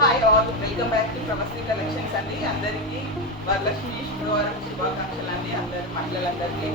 Hi all, welcome back to Pravasthi collections అండి. అందరికీ వరలక్ష్మి శుక్రవారం శుభాకాంక్షలు అండి. అందరి మహిళలందరికీ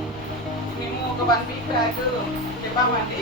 మేము ఒక 1 వీక్ బ్యాక్ చెప్పామండి.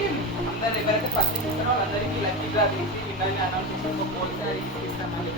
అందరు ఎవరైతే పర్చేస్ చేస్తారో వాళ్ళందరికీ లక్కీ డ్రా తీసి విన్నర్ని అనౌన్స్ చేసి ఒక గోల్డ్ శారీ గిఫ్ట్ ఇస్తామని,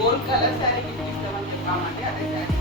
గోల్డ్ కలర్ శారీ గిఫ్ట్ ఇస్తామని చెప్పామండి. అదే శారీ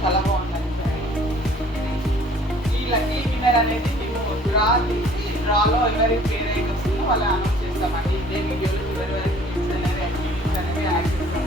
చాలా బాగుంటుంది శారీ. ఈ లక్కీ విన్నర్ అనేది మేము డ్రా తీసి డ్రాలో ఎవరి పేరు అయితే వస్తుందో వాళ్ళు అనౌన్స్ చేస్తామండి. ఇదే వీడియోలో చివరి వరకు గిఫ్ట్స్ అనేవి యాక్టివిటీస్ అనేవి యాడ్ చేస్తాం.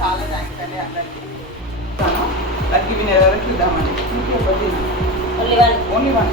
చాలా థ్యాంక్స్ అండి అందరికీ. లక్కీ విన్నర్ ఎవరో చూద్దామండి. Only one.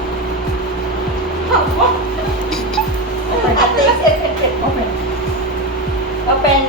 Open.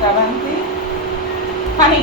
Sravanthi honey.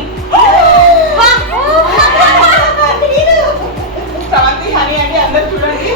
Sravanthi honey అండి. అందరు చూడండి.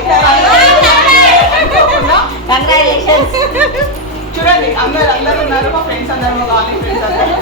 చూడండి అందరు ఉన్నారు. మా ఫ్రెండ్స్ అందరు, మా కాలనీ ఫ్రెండ్స్ అందరు.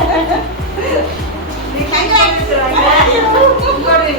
ఇంకోటి